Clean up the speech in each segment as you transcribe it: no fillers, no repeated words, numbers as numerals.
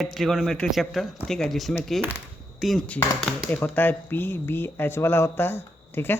Trigonometry chapter, ठीक है, जिसमें कि 3 चीज़ होती है। एक होता है पी बी एच वाला होता है, ठीक है।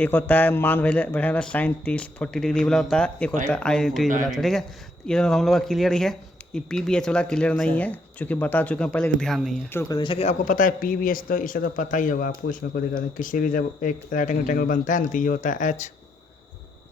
एक होता है मान बैठा वाला साइन 30-40 डिग्री वाला होता है। एक होता है आइडेंटिटी वाला होता है, ठीक है। ये दोनों हम लोग का क्लियर ही है। ये पी बी एच वाला क्लियर नहीं है, चूँकि बता चुके हैं पहले, ध्यान नहीं है। शुरू कर, जैसे कि आपको पता है पी बी एच, तो इसे तो पता ही होगा आपको, इसमें कोई दिक्कत नहीं। किसी भी जब एक राइट एंगल ट्रायंगल बनता है ना, तो ये होता है एच,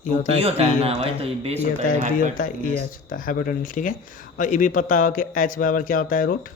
ये होता है होता है पी ना होता भाई, है, तो ये बेस ये होता होता है है, बी होता है, ये एच होता है, हाइपोटेन्यूज, ठीक है। और ये भी पता होगा कि एच बराबर क्या होता है, root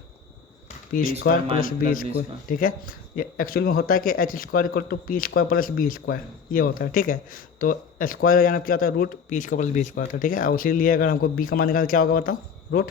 P square plus B square, ठीक है। ये एक्चुअल में होता है कि H square equal to P square plus B square, ये होता है, ठीक है। तो स्क्वायर हो जाना क्या होता है, root P square plus B square होता है, ठीक है। और उसी लिए अगर हमको बी का मान निकालना क्या होगा बताओ, root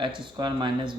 H square minus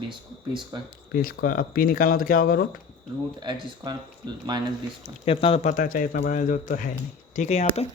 P square. अब पी निकालना तो क्या होगा, root H square minus B square. इतना तो पता चाहिए, इतना बनाने जरूरत तो है नहीं, ठीक है। यहाँ पे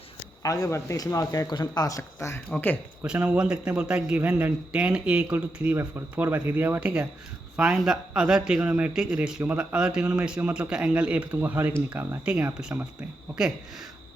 आगे बढ़ते हैं, इसमें और क्या क्वेश्चन आ सकता है। ओके, क्वेश्चन नंबर 1 देखते हैं। बोलता है given then 10a equal to 3/4, 4/3 दिया हुआ, ठीक है। Find the other trigonometric ratio, मतलब अदर ट्रिगोनोमेट्रिक रेशियो मतलब क्या, एंगल ए पे तुमको हर एक निकालना है, ठीक है। यहाँ पे समझते हैं, ओके।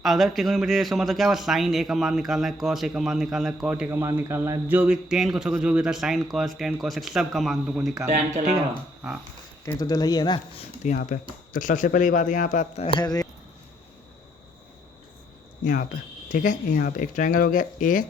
अदर ट्रिगोनोमेट्रिक रेशियो मतलब क्या हुआ, साइन ए का मान निकालना है, कॉस ए का मान निकालना है, कॉट ए का मान निकालना है, जो भी टेन को छोड़कर जो भी होता है, साइन कॉस टेन कॉस सब का मान तुमको निकालना है, ठीक है। हाँ, टेन तो दिल ही है ना। तो यहाँ पे तो सबसे पहली बात यहाँ पे आता है यहाँ पे, ठीक है। यहाँ पे एक ट्रायंगल हो गया ए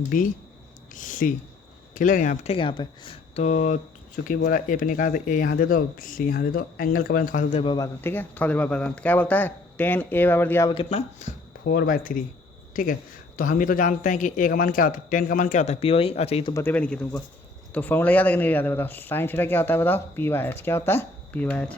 बी सी, क्लियर यहाँ पे, ठीक है। यहाँ पे तो चूँकि बोला ए पे निकाल, तो ए यहाँ दे दो, सी यहाँ दे दो। एंगल के बारे में थोड़ा सा देर बाद बात है, ठीक है, थोड़ा देर बाद बता। क्या बोलता है, 10a बराबर दिया हुआ कितना, 4/3, ठीक है। तो हम ये तो जानते हैं कि ए का मान क्या होता है, 10 का मान क्या होता है, पी/। अच्छा, ये तो बतेबे नहीं किया तुमको, तो फॉर्मूला याद है कि नहीं याद है, बताओ। साइन थीटा क्या होता है, बताओ, p/h क्या होता है, p/h।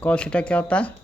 कॉस थीटा क्या होता है,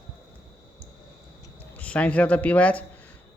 साइन थीटा होता है p/h।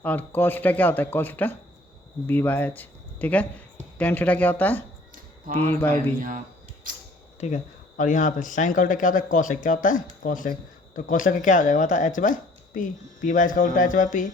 और कॉस थीटा क्या होता है, कॉस थीटा b/h, ठीक है। टेन थीटा क्या होता है, p/b, ठीक है। और यहाँ पे साइन का उल्टा क्या होता है, कॉस क्या होता है, कॉस। तो कॉस का क्या आ जाएगा, बता, h/p, p/h का उल्टा h/p।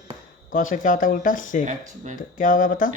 कॉस क्या होता है उल्टा सेक, तो क्या होगा बता,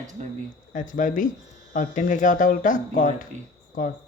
h/b। और टेन का क्या होता है उल्टा, कॉट,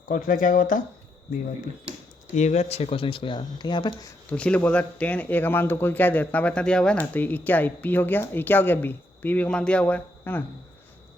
कॉट का क्या होगा बता, b/p। ये भी अच्छे क्वेश्चन, इसको याद है, ठीक है। यहाँ पे तो इसीलिए बोला 10a का मान तो कोई क्या दे, इतना दिया हुआ है ना, तो ये क्या है, p हो गया, ये क्या हो गया, b, p का मान दिया हुआ है ना,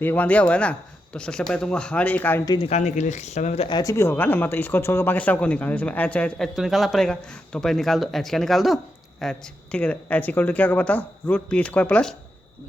p का मान दिया हुआ है ना। तो सबसे पहले तुमको हर एक आइडेंटिटी निकालने के लिए समय में तो एच भी होगा ना, मतलब इसको छोड़कर बाकी सबको निकालना, इसमें एच तो निकालना पड़ेगा। तो पहले निकाल दो एच, क्या निकाल दो, एच, ठीक है। एच इक्वल टू क्या होगा बताओ, root P square plus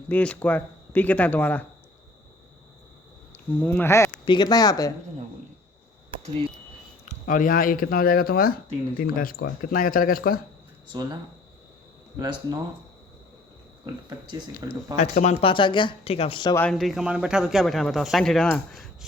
B square. P कितना है तुम्हारा, मुँह में है, पी कितना है यहाँ पे, 3, और यहाँ ये कितना हो जाएगा तुम्हारा, 3 का स्क्वायर, कितना आएगा 4 का स्क्वायर, 16 + 9 = 25 = 5। एच का मान 5 आ गया, ठीक है। अब सब आइडेंटिटी का मान बैठा, तो क्या बैठा है बताओ, साइन थीटा ना,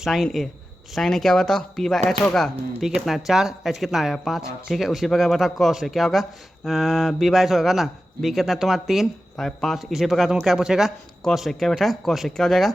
साइन ए, साइन ए क्या बताओ, p/h होगा, p कितना है 4, h कितना आया 5, ठीक है। उसी प्रकार बताओ कॉस है क्या होगा, b/h होगा ना, b कितना है तुम्हारा 3/5। इसी प्रकार तुमको क्या पूछेगा, कॉस है क्या बैठा है, कॉस है क्या हो जाएगा,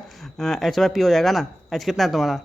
h/p हो जाएगा ना। h कितना है तुम्हारा,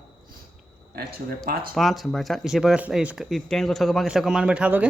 h हो गया 5 बचा। इसी प्रकार इस 10 को छोड़कर बाकी सबका मान बैठा दोगे।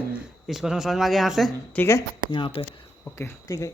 इस क्वेश्चन समझ में आ गया यहाँ से, ठीक है। यहाँ पे ओके, ठीक है।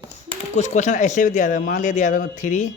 कुछ क्वेश्चन ऐसे भी दिया था, मान लिया दिया था 3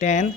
tan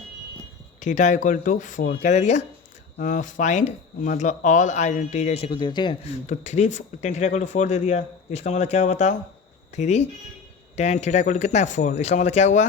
थीटा इक्वल टू 4, क्या दे दिया, फाइंड मतलब ऑल आइडेंटिटी ऐसे कुछ दिया, ठीक है। तो 3 tan थीटा इक्वल टू 4 दे दिया, इसका मतलब क्या हुआ बताओ, 3 tan थीटा इक्वल टू कितना है 4, इसका मतलब क्या हुआ,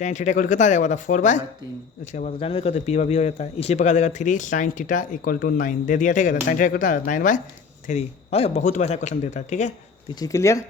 tan थीटा इक्वल टू कितना आ जाएगा बताओ, 4/3। इसके बाद जानवे करते p/b हो जाता है। इसी प्रकार देगा 3 sin थीटा इक्वल टू 9 दे दिया, ठीक है। तो sin थीटा कितना 9/3, और बहुत वैसा क्वेश्चन देता है, ठीक है। तो चीज़ क्लियर।